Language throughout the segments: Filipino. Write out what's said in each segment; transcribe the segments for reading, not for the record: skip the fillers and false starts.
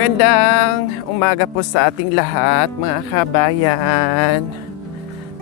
Magandang umaga po sa ating lahat, mga kabayan.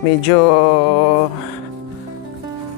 Medyo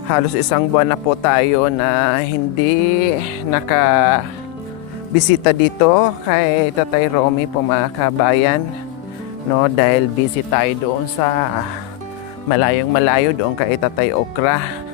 halos isang buwan na po tayo na hindi nakabisita dito kay Tatay Romy po, mga kabayan. No, dahil busy tayo doon sa malayong-malayo doon kay Tatay Okra.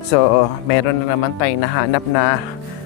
So, meron na naman tayong nahanap na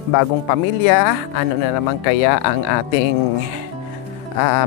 bagong pamilya. Ano na naman kaya ang ating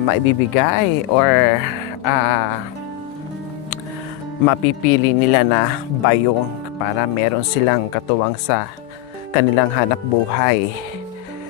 maibibigay or mapipili nila na bayong para meron silang katuwang sa kanilang hanap buhay.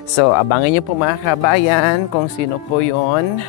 So, abangan nyo po, mga kabayan, kung sino po yon.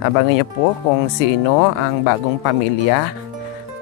Abangan nyo po kung sino ang bagong pamilya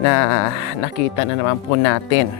na nakita na naman po natin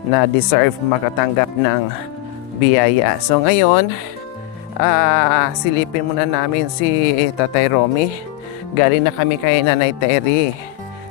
na deserve makatanggap ng biyaya. So ngayon, silipin muna namin si Tatay Romy. Galing na kami kay Nanay Terry.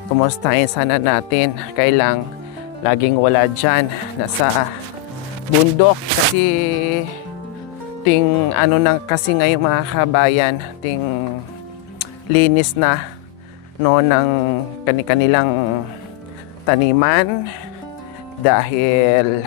Kumustahin sana natin. Kailang laging wala dyan. Nasa bundok. Kasi kasi ngayon, mga kabayan, linis na no, ng kanilang taniman. Dahil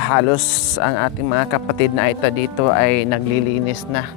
halos ang ating mga kapatid na ita dito ay naglilinis na,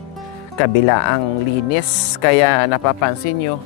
kabilaang linis. Kaya napapansin nyo,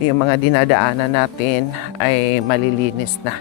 yung mga dinadaanan natin ay malilinis na.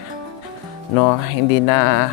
No, hindi na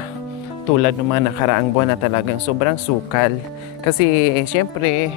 tulad ng mga nakaraang buwan na talagang sobrang sukal. Kasi siyempre,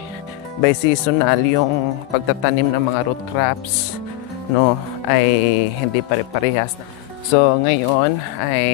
by seasonal yung pagtatanim ng mga root crops, no, ay hindi pare-parehas na. So ngayon ay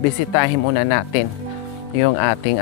bisitahin muna natin yung ating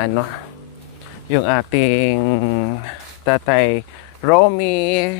yung ating Tatay Romy,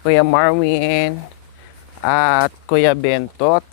Kuya Marwin at Kuya Bentot.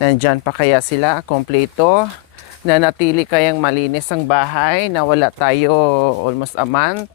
Nandyan pa kaya sila kompleto? Nanatili kayang malinis ang bahay na wala tayo almost a month?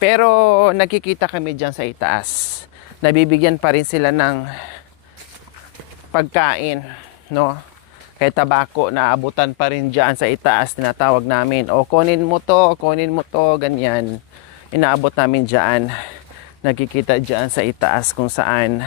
Pero nakikita kami dyan sa itaas. Nabibigyan pa rin sila ng pagkain, no? Kaya tabako, naabutan pa rin dyan sa itaas, tinatawag namin. O kunin mo to, ganyan. Inaabot namin dyan. Nakikita dyan sa itaas kung saan,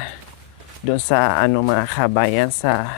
doon sa mga kabayan, sa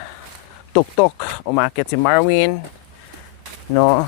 tuktok, umakit si Marwin, no?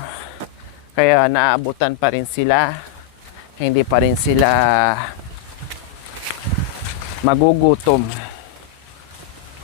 Kaya naabutan pa rin sila. Hindi pa rin sila magugutom.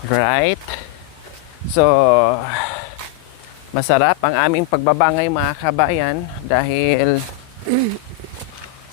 Right? So, masarap ang aming pagbabangay, mga kabayan, dahil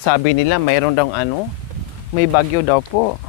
sabi nila mayroon daw may bagyo daw po.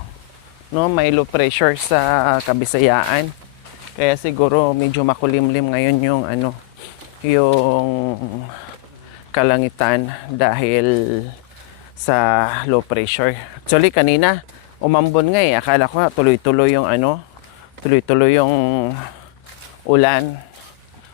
No, may low pressure sa Kabisayaan. Kaya siguro medyo makulimlim ngayon yung kalangitan dahil sa low pressure. Actually, kanina umambon nga akala ko tuloy-tuloy yung ulan.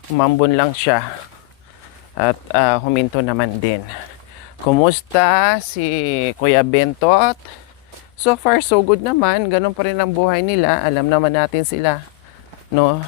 Umambon lang siya at huminto naman din. Kumusta si Kuya Bentot? So far so good naman. Ganun pa rin ang buhay nila. Alam naman natin sila, no?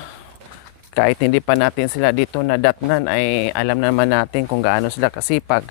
Kahit hindi pa natin sila dito nadatnan, ay alam naman natin kung gaano sila kasipag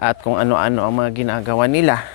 at kung ano-ano ang mga ginagawa nila.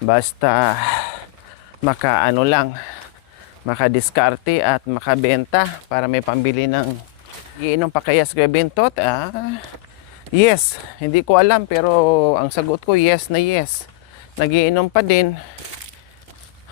Basta makadiskarte at makabenta para may pambili ng iinom pa kaya sa Bentot. Yes, hindi ko alam pero ang sagot ko yes na yes. Nagiinom pa din.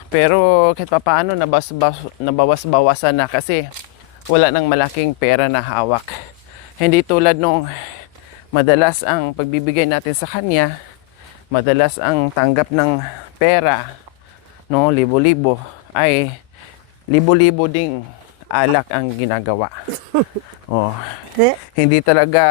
Pero kahit paano nabawas-bawasan na kasi wala nang malaking pera na hawak. Hindi tulad nung madalas ang pagbibigay natin sa kanya, madalas ang tanggap ng pera, no, libo-libo, ay libo-libo ding alak ang ginagawa. Hindi talaga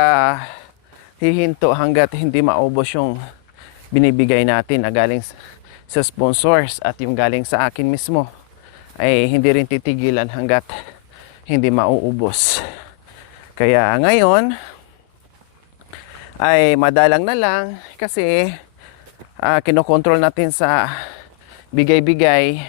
hihinto hanggat hindi maubos yung binibigay natin na galing sa sponsors at yung galing sa akin mismo, ay hindi rin titigilan hanggat hindi mauubos. Kaya ngayon ay madalang na lang kasi kinokontrol natin sa bigay-bigay,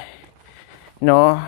no?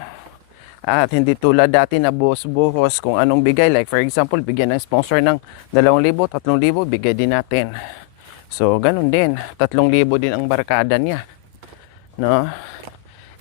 At hindi tulad dati na buhos-buhos kung anong bigay. Like for example, bigyan ng sponsor ng 2,000, 3,000, bigay din natin. So, ganun din. 3,000 din ang barkada niya. No?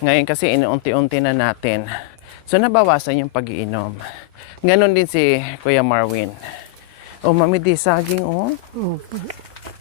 Ngayon kasi inuunti-unti na natin. So, nabawasan yung pag-iinom. Ganun din si Kuya Marwin. Oh, Mami Di, saging, oh. Oh,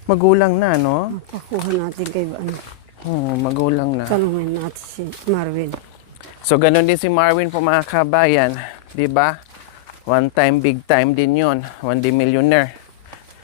Magulang na, no? pakuha natin kay ano. Oh, magulang na. Tanungin natin si Marvin. So, ganun din si Marwin po mga kabayan. Di ba? One time, big time din yun. One day millionaire.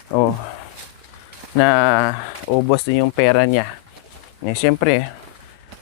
Oh, na ubos din yung pera niya. Eh, siyempre,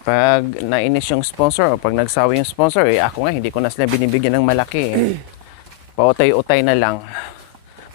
pag nainis yung sponsor o pag nagsawa yung sponsor, eh, ako nga, hindi ko na sila binibigyan ng malaki. Eh. Pautay-utay na lang.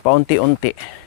Paunti-unti.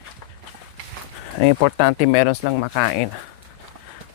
Ang importante, meron silang makain.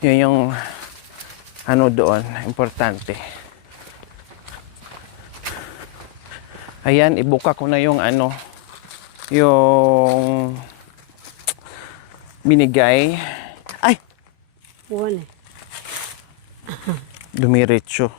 Yun yung ano doon, importante. Ayan, ibuka ko na yung ano, yung binigay. Ay! Buwan eh. Dumiretso.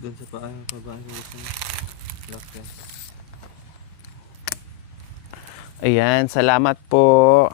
Doon sa paa, pabaan ko sa lock yan. Ayan, salamat po,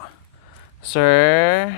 Sir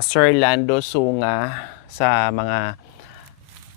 Sir Lando Sunga sa mga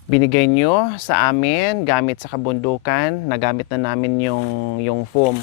binigay nyo sa amin gamit sa kabundukan. Nagamit na namin yung foam.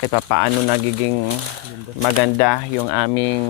Kahit pa paano nagiging maganda yung aming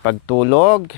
pagtulog.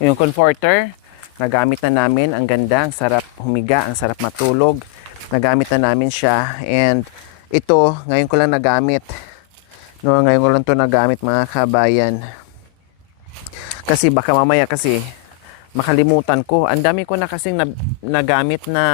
Yung comforter, nagamit na namin. Ang ganda, ang sarap humiga, ang sarap matulog. Nagamit na namin siya. And ito, ngayon ko lang nagamit. No, ngayon ko lang to nagamit mga kabayan. Kasi baka mamaya kasi makalimutan ko. Ang dami ko na kasing nagamit na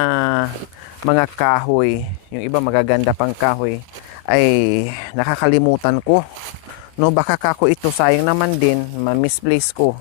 mga kahoy. Yung iba magaganda pang kahoy. Ay nakakalimutan ko. No, baka kako ito sayang naman din. Ma-misplace ko.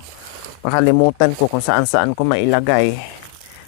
Makalimutan ko kung saan-saan ko mailagay.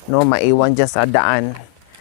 No, maiwan dyan sa daan.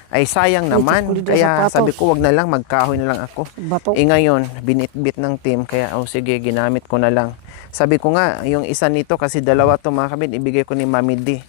Ay sayang naman. Kaya sabi ko wag na lang, magkahoy na lang ako. Bato. Ngayon, binitbit ng team. Kaya sige, ginamit ko na lang. Sabi ko nga, yung isa nito kasi dalawa to mga kabin, ibigay ko ni Mami D.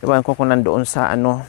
Iwan ko kung nandoon sa ano,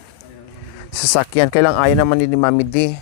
sasakyan. Kailang ayaw naman din ni Mami D.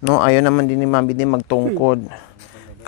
No, ayaw naman din ni Mami D magtungkod.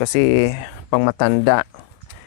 Kasi pang matanda.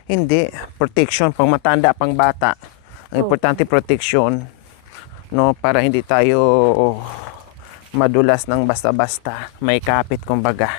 Hindi, protection, pang matanda, pang bata. Ang importante protection. No, para hindi tayo madulas ng basta-basta. May kapit kumbaga.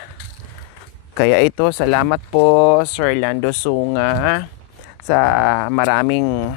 Kaya ito, salamat po Sir Lando Sunga sa maraming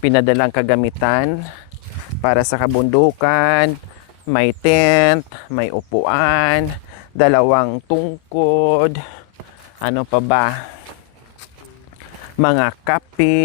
pinadalang kagamitan para sa kabundukan. May tent, may upuan, 2 tungkod, ano pa ba? Mga kape,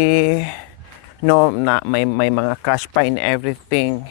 no, na may mga cash pa in everything.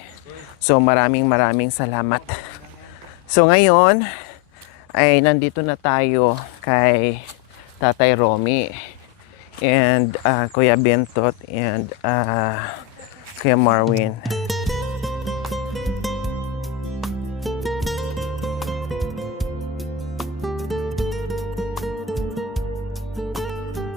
So maraming salamat. So ngayon ay nandito na tayo kay Tatay Romy and Kuya Bentot and Kuya Marwin.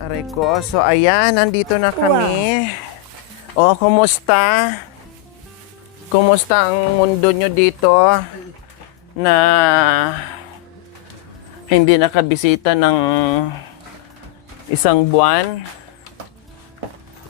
Aray ko. So, ayan. Nandito na kami. O, kumusta? Kumusta ang mundo nyo dito na hindi nakabisita ng 1 buwan?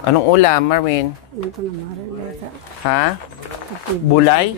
Anong ulam, Marvin? Ano ko na Marvin? Ha? Bulay?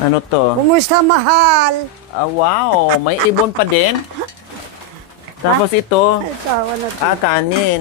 Ano to? Kumusta, mahal? Wow, may ibon pa din. Tapos ito, Ay, tawa na to. kanin.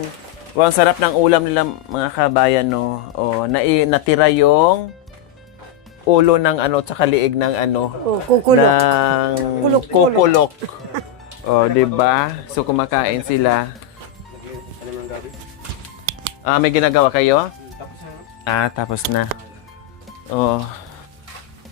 Wow, ang sarap ng ulam nila mga kabayan, no. Oh, natira yung ulo ng ano, tsaka liig ng ano, Oh, kukulok. ng kukulok. Oh, 'di ba? So kumakain sila. May ginagawa kayo? Tapos na. Oh.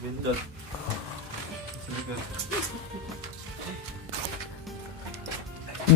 Bindot.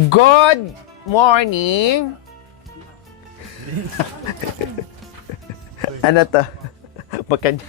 Good morning. Ano to? Baka...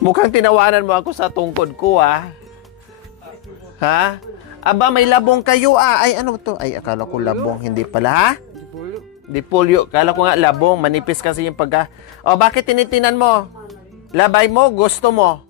Mukhang tinawanan mo ako sa tungkod ko, ah. Ha? Aba, may labong kayo ah. Ay, ano to? Ay, akala ko labong. Hindi pala, ha? Di polio. Akala ko nga labong. Manipis kasi yung pagka... O, bakit tinitinan mo? Labay mo, gusto mo.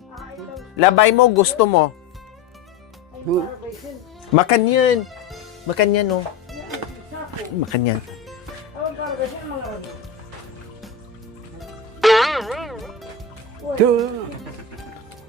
Labay mo, gusto mo. Makan yan. Makan yan, oh. Makan yan.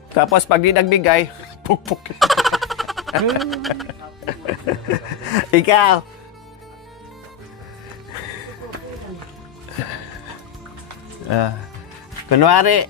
Tapos, pag di nagbigay, pukpuk. Ikaw. Kunwari,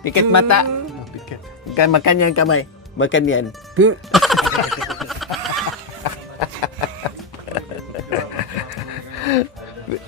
pikit mata. Pikit. Makan yan kamay. Makan yan.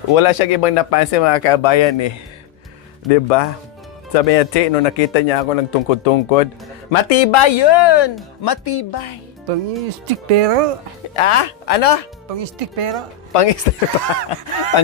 Wala siyang ibang napansin mga kabayan eh. 'Di ba? Sabi niya, Che, nung nakita niya ako ng tungkod-tungkod, matibay yun! Matibay! Pang-stick pero. Ah? Ano? Pang-stick pero. Pang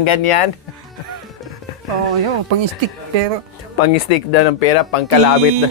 ganyan? Oo, yun. Pang-stick pero. Pang-stick daw ng pera, pang-kalawit na.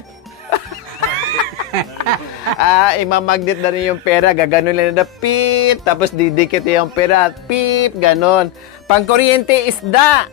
Imamagnet na rin yung pera, gaganon lang na pip, tapos didikit yung pera, pip, ganon. Pang-kuryente, isda!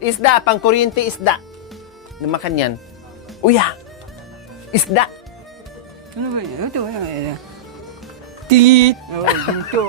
Isda, pang-kuryente, isda. Namakan yan. Uya! Isda! Ano ba yun? Ito, tit! Oo, dito.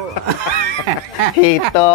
Hito.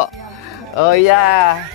Oh, yeah.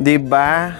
Diba?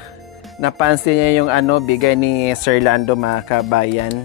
Napansin niya yung bigay ni Sir Lando mga kabayan.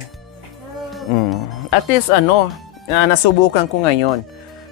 At least nasubukan ko ngayon.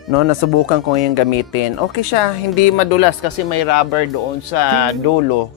No, nasubukan ko ngayon gamitin. Okay siya, hindi madulas kasi may rubber doon sa dulo.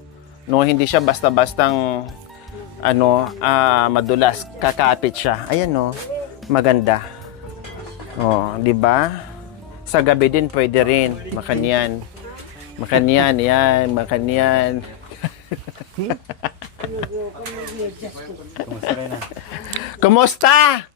No, hindi siya basta-bastang madulas, kakapit siya. Ayan no, maganda. Oh, 'di ba? Sa gabi din pwede rin, makan yan. Makan yan, yan, makan yan. Kumusta?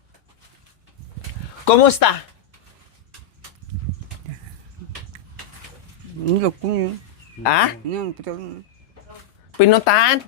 Kumusta? Nilok ko yun. Ah? Yan, patang. Pinuntahan?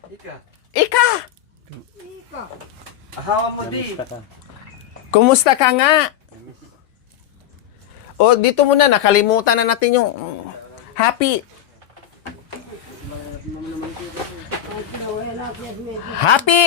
Ika! Asawa mo di. Kumusta ka nga? O, dito muna, nakalimutan na natin yung happy. Happy!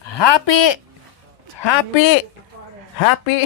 Happy! Happy! Happy!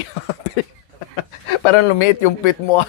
Parang lumiit yung pit mo.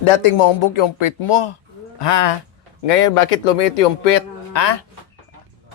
Dating maumbok yung pit mo. Ha? Ngayon, bakit lumiit yung pit? Ha?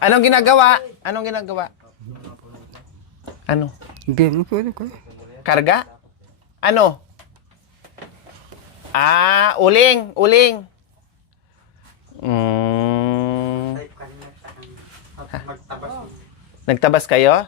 Anong ginagawa? Anong ginagawa? Ano? Ganun ko. Karga? Ano? Uling. Uling. Nagtabas kayo?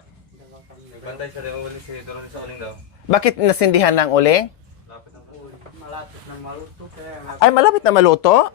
Nagbantay sa rin uling sa doon sa uling daw. Bakit nasindihan ng uling? Lapit ng uling. Malapit na maluto kaya Ay, malapit na maluto?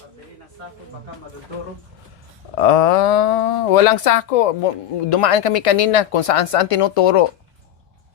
papatay na sako baka maluturo. Walang sako. Dumaan kami kanina kung saan-saan tinuturo.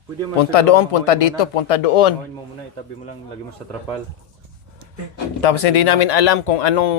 Pwede man Punta doon, punta dito, punta doon. Gawin mo muna, itabi mo lang, lagi mo sa trapal. Tapos hindi namin alam kung anong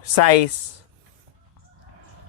size.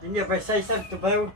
Hindi ba size to ba yun?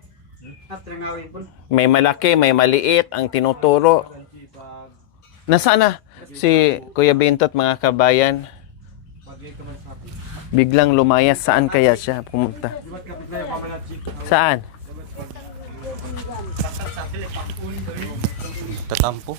At ngawin po. May malaki, may maliit ang tinuturo. Nasaan na si Kuya Bintot mga kabayan? Biglang lumayas. Saan kaya siya pumunta? Saan? Tatampo.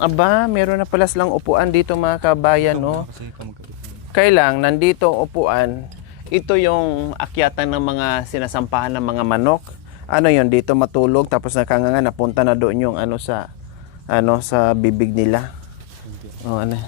Aba, meron na pala silang upuan dito mga kabayan, no? Kasi ka magkabit. Kailang nandito ang upuan, ito yung akyatan ng mga sinasampahan ng mga manok. Ano yon dito matulog tapos nakanganga napunta na doon yung sa bibig nila. Oh, ano.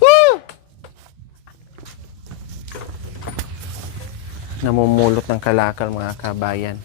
Woo! Namumulot ng kalakal mga kabayan.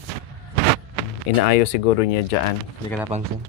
Inaayos siguro niya diyan. Hindi ka napansin?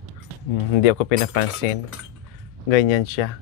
Hindi ako pinapansin. Ganyan siya.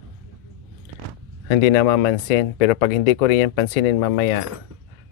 Hindi na mamansin. Pero pag hindi ko rin yan pansinin mamaya,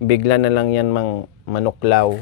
bigla na lang yan manuklaw.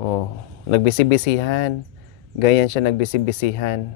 Oh, nagbisibisihan. Ganyan siya nagbisibisihan.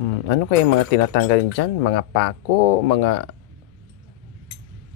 Ano kaya mga tinatanggalin dyan? Mga pako, mga...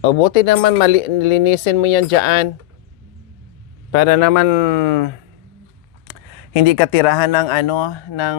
O, buti naman linisin mo yan dyan. Para naman Hindi ka tirahan ng ano, ng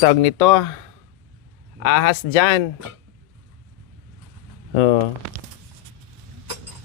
tawag nito. Ahas dyan. Oh.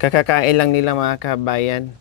Kakakain lang nila mga kabayan.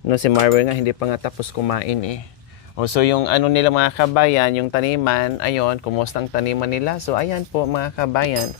No, si Marvel nga hindi pa nga tapos kumain eh. O so yung ano nila mga kabayan, yung taniman, ayon, kumusta ang taniman nila? So ayan po mga kabayan,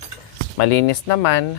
malinis naman.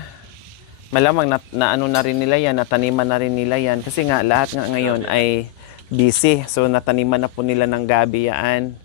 Malamang na ano na rin nila yan, nataniman na rin nila yan. Kasi nga lahat nga ngayon ay busy. So nataniman na po nila ng gabi yan.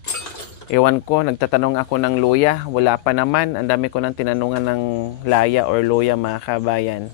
Ewan ko, nagtatanong ako ng luya. Wala pa naman. Ang dami ko nang tinanungan ng laya or luya mga kabayan.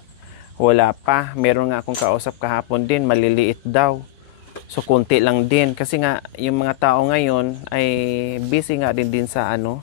Wala pa. Meron nga akong kausap kahapon din, maliliit daw. So konti lang din. Kasi nga yung mga tao ngayon ay busy nga din sa ano,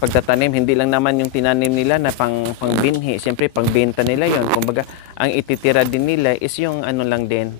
pagtatanim. Hindi lang naman yung tinanim nila na pangbinhi. Siyempre pangbenta nila yon. Kumbaga ang ititira din nila is yung ano lang din,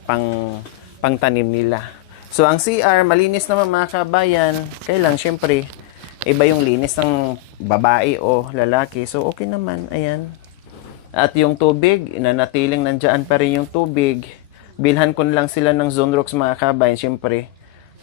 pangtanim nila. So ang CR malinis naman mga kabayan. Kailan siyempre iba yung linis ng babae o lalaki. So okay naman, ayan. At yung tubig, nanatiling nandiyan pa rin yung tubig. Bilhan ko na lang sila ng Zonrox mga kabayan. Siyempre,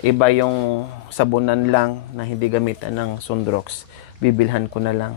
iba yung sabunan lang na hindi gamitan ng Zonrox. Bibilhan ko na lang.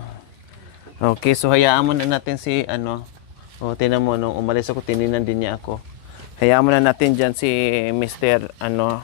Okay, so hayaan mo na natin si ano. O, tinan mo, nung umalis ako, tininan din niya ako. Hayaan mo na natin dyan si Mr. ano,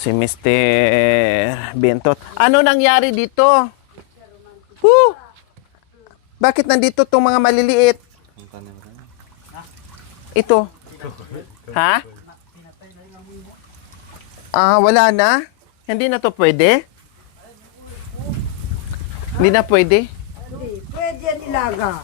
si Mr. Bentot. Ano nangyari dito? Woo! Bakit nandito itong mga maliliit? Ito. Ha? Wala na? Hindi na to pwede? Hindi na pwede? Hindi, pwede yan ilaga.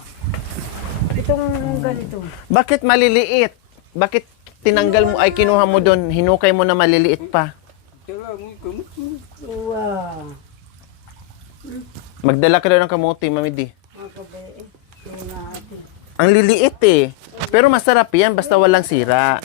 Itong ganito. Bakit maliliit? Bakit tinanggal mo ay kinuha mo doon, hinukay mo na maliliit pa? Wow. Magdala ka daw ng kamote, Mami Di. Mga kabae, yung natin. Ang liliit eh. Pero masarap yan basta walang sira.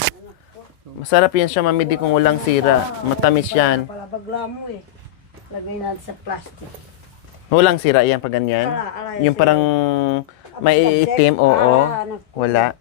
Masarap yan siya, Mami Di, kung walang sira. Matamis yan. Palabagla mo eh. Lagay natin sa plastic. Walang sira yan pag ganyan. Yung parang may itim, oo. Wala.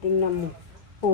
Tingnan mo. Oh.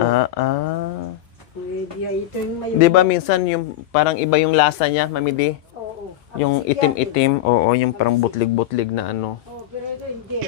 Pwede yan. Ito yung may... Di ba minsan yung parang iba yung lasa niya, Mami Di? Oo. Yung itim-itim, oo, yung parang butlig-butlig na ano. Oo, pero ito hindi.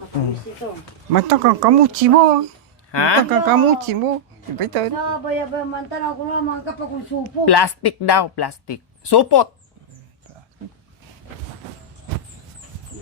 Matamis ito. Mata kang kamuchi mo. Ha? Mata kang kamuchi mo. Diba ito? Nabaya-baya man tanaw ko naman kapag kung supo. Plastic daw, plastic. Supot!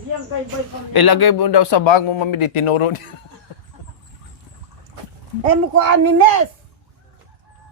Diyan kay boy pa. Ilagay mo daw sa bag mo, Mami Di, tinuro niya. Mo ko amines.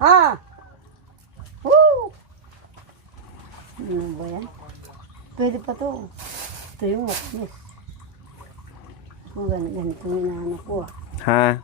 Ha? Woo! Ano ba yan? Pwede pa to. Ito yung matnis. Kung ganito yung inahanap ko. Ha?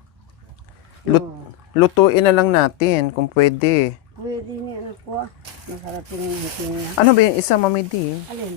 Lutuin na lang natin kung pwede. Pwede niya anak ko. Masarap yung tingnan. Ano ba yung isa, Mami Di? Alin?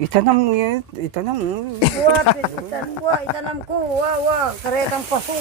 Itanam mo yan. Itanam mo. Itanam ko. Wow. Karetang paso.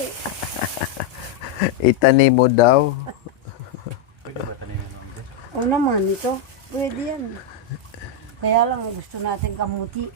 Itanim mo daw. O naman, ito. Pwede yan. Kaya lang, gusto natin kamuti.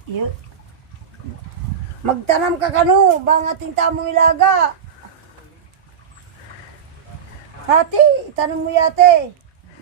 Magtanam ka kano, bang ating tamong ilaga. Hati, itanong mo yate.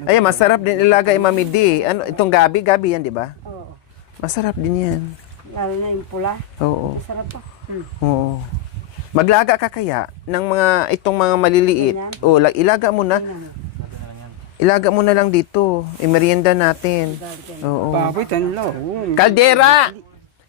Ay, masarap din ilagay, Mami Di. Ano, itong gabi yan, di ba? Oo. Masarap din yan. Lalo na yung pula. Oo. Masarap pa. Oo. Maglaga ka kaya ng mga itong mga maliliit. O, ilaga mo na. Ilaga mo na lang dito. Imerienda natin. Oo. Baboy tanlaw. Kaldera!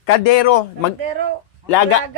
Kaldero! Pero, Laga.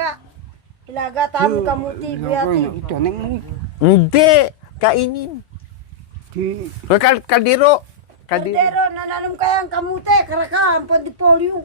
ilaga tamong kamuti, kuyati. Itanam mo. Hindi! Kainin. Kaldero! Kaldero. Pero, nananong kayang kamute, karaka, ang pandipolyo.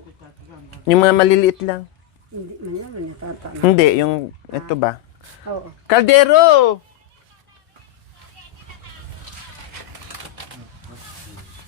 Yung mga maliliit lang. Hindi man yan, natatanong. Hindi, yung ito ba? Oo. Kaldero!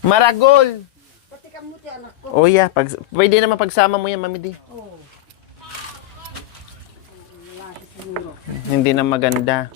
Maragol! Pati kamuti, anak ko. Oh yeah, pwede naman pagsama mo yan, Mami Di. Oo. Lalaki siguro. Hindi na maganda.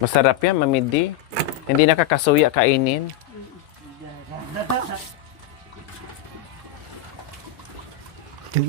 Masarap yan, Mami Di. Hindi nakakasuya kainin. Para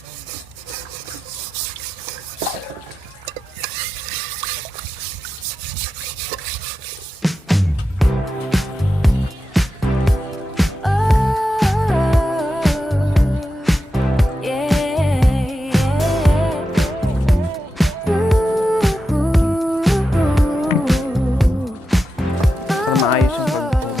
maayos yung paghugas.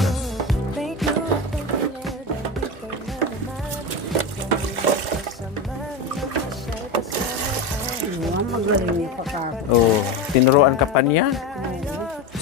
Magaling niya pa ka. Oh, tinuruan ka pa niya.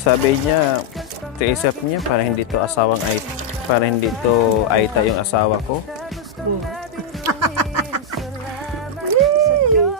Sabi niya, tiisip niya para hindi to asawang ay para hindi to Aita yung asawa ko.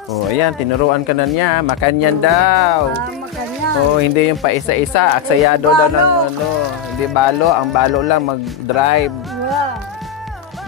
Oh, ayan, tinuruan ka na niya. Makan yan daw. Makanya. Oh, hindi yung pa isa-isa. Aksayado daw ng ano. Hindi balo. Ang balo lang mag-drive. Wala.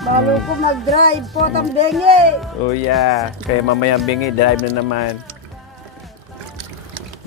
Balo ko mag-drive po ng bengi. Oh, yeah. Kaya mamayang bingi, drive na naman.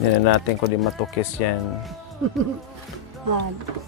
Yan na natin kung di matukis yan.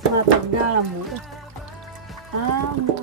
Matagdala mo. Mo.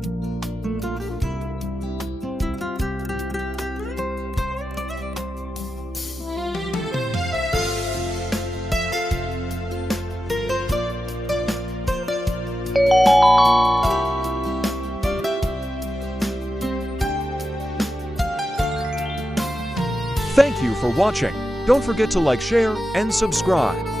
Thank you for watching. Don't forget to like, share, and subscribe.